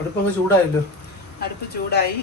അടുപ്പൊക്കെ ചൂടായല്ലോ. അടുപ്പ് ചൂടായി.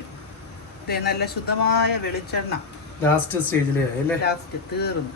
നല്ല ശുദ്ധമായ വെളിച്ചെണ്ണ ലാസ്റ്റ് സ്റ്റേജിലേ ലാസ്റ്റ് തീർന്നു.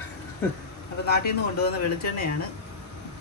അപ്പൊ നാട്ടിൽ നിന്ന് കൊണ്ടുവന്ന വെളിച്ചെണ്ണയാണ്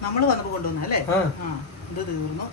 നമ്മൾ വന്നപ്പോൾ കൊണ്ടുവന്ന അല്ലേ. ഇത് തീർന്നു.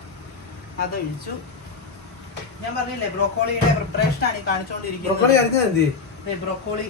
അതൊഴിച്ചു. ഞാൻ പറഞ്ഞില്ലേ ബ്രോക്കോളിയുടെ പ്രിപ്പറേഷനാണ് ഈ കാണിച്ചുകൊണ്ടിരിക്കുന്നത്. ബ്രോക്കോളി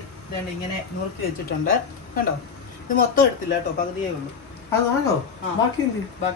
ഇങ്ങനെ നുറുക്കി വെച്ചിട്ടുണ്ട് കണ്ടോ. ഇത് മൊത്തം എടുത്തില്ല കേട്ടോ, പകുതിയേ ഉള്ളൂ. ബാക്കി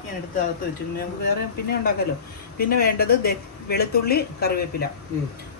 ഞാൻ എടുത്ത് അകത്ത് വെച്ചിട്ടുണ്ട്. നമുക്ക് വേറെ പിന്നെ ഉണ്ടാക്കാമല്ലോ. പിന്നെ വേണ്ടത് വെളുത്തുള്ളി, കറിവേപ്പില.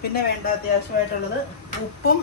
പിന്നെ വേണ്ട അത്യാവശ്യമായിട്ടുള്ളത് ഉപ്പും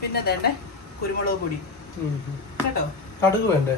പിന്നെ വേണ്ട കുരുമുളക് പൊടി കേട്ടോ. കടുക് വേണ്ടേ?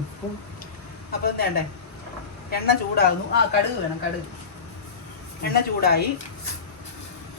ഉപ്പും. അപ്പൊ വേണ്ടേ എണ്ണ ചൂടാകുന്നു. കടുക് വേണം. കടുക് എണ്ണ ചൂടായി.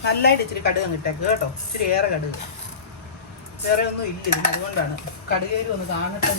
നല്ലതായിട്ട് ഇച്ചിരി കടുക് ഇട്ടേക്ക് കേട്ടോ. ഇച്ചിരി ഏറെ കടുക്. വേറെ ഒന്നും ഇല്ല ഇതിന്, അതുകൊണ്ടാണ്. കടുകേരി ഒന്ന് കാണട്ടെ.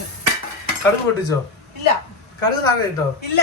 കടുക് പൊട്ടിച്ചോ? ഇല്ല. കടുക് താഴെ ഇട്ടോ? ഇല്ല.